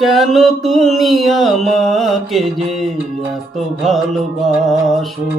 কেন তুমি আমাকে যে এত ভালোবাসো?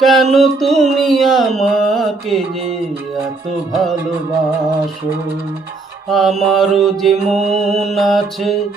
কেন তুমি আমাকে যে এত ভালোবাসো? আমারও যে মন আছে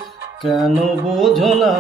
কেন বোঝো না?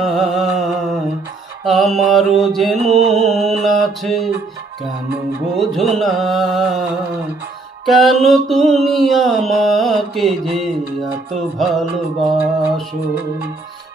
আমারও যে মন আছে কেন বোঝো না? কেন তুমি আমাকে যে এত ভালোবাসো?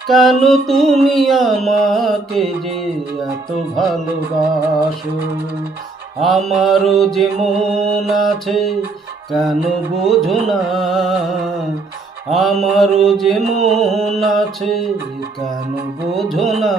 কেন তুমি আমাকে যে এত ভালোবাসো? আমারও যে মন আছে কেন বোঝো না? আমারও যে মন আছে কেন বোঝো না?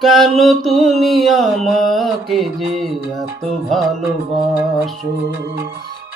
কেন তুমি আমাকে যে এত ভালোবাসো?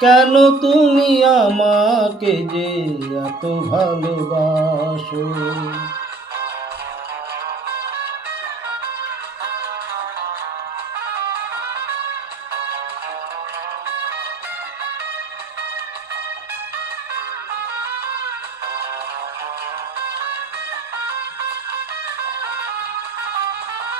কেন তুমি আমাকে যে এত ভালোবাসো?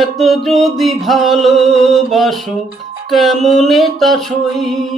এত যদি ভালোবাসো কেমনে তা সই?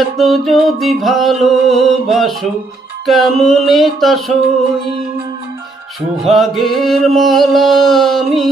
এত যদি ভালোবাসো কেমনে তা সই? সোহাগের মালা আমি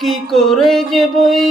কি করে যে বই?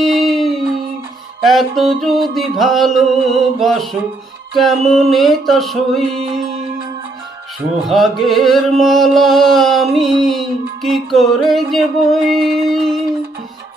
এত যদি ভালোবাসো কেমনে তা সই? সোহাগের মালা আমি কি করে যে বই?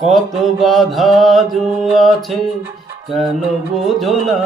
কত বাধা জো আছে কেন বোঝো না?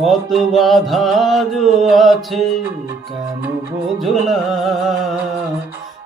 কত বাধা জো আছে কেন বোঝো না?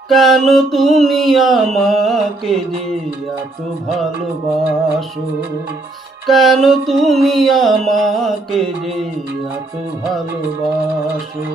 কেন তুমি আমাকে যে এত ভালোবাসো? কেন তুমি আমাকে যে এত ভালোবাসো?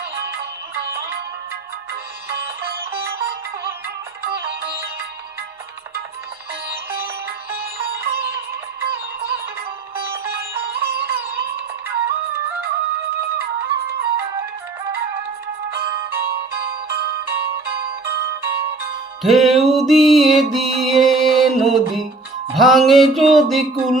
ঢেউ দিয়ে দিয়ে নদী ভাঙে যদি কুল,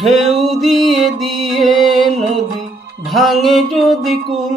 ঢেউ দিয়ে দিয়ে নদী ভাঙে যদি কুল,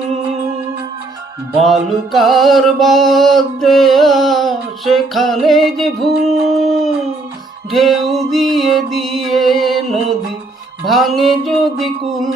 বালুকার বাদ দেয়া সেখানে যে ভুল। ঢেউ দিয়ে দিয়ে নদী ভাঙে যদি কুল,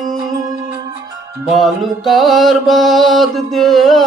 বালুকার বাদ দেয়া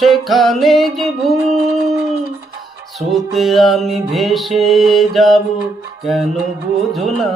সেখানে যে ভুল। স্রোতে আমি ভেসে যাব কেন বোঝো না?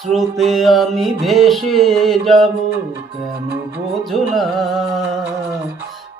স্রোতে আমি ভেসে যাব কেন বোঝো না?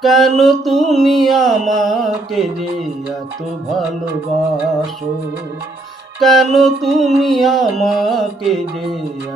কেন তুমি আমাকে যে এত ভালোবাসো? কেন তুমি আমাকে যে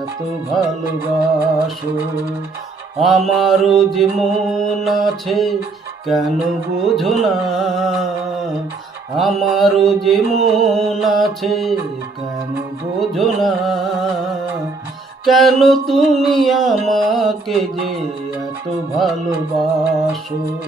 এত ভালোবাসো? আমারও যে মন আছে কেন বোঝো না? আমারও যে মন আছে কেন বোঝো না? কেন তুমি আমাকে যে এত ভালোবাসো?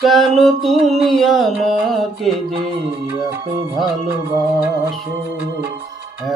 কেন তুমি আমাকে যে এত ভালোবাসো?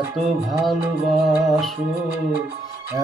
এত ভালোবাসো,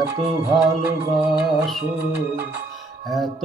এত ভালোবাসো, এত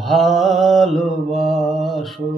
ভালোবাসো।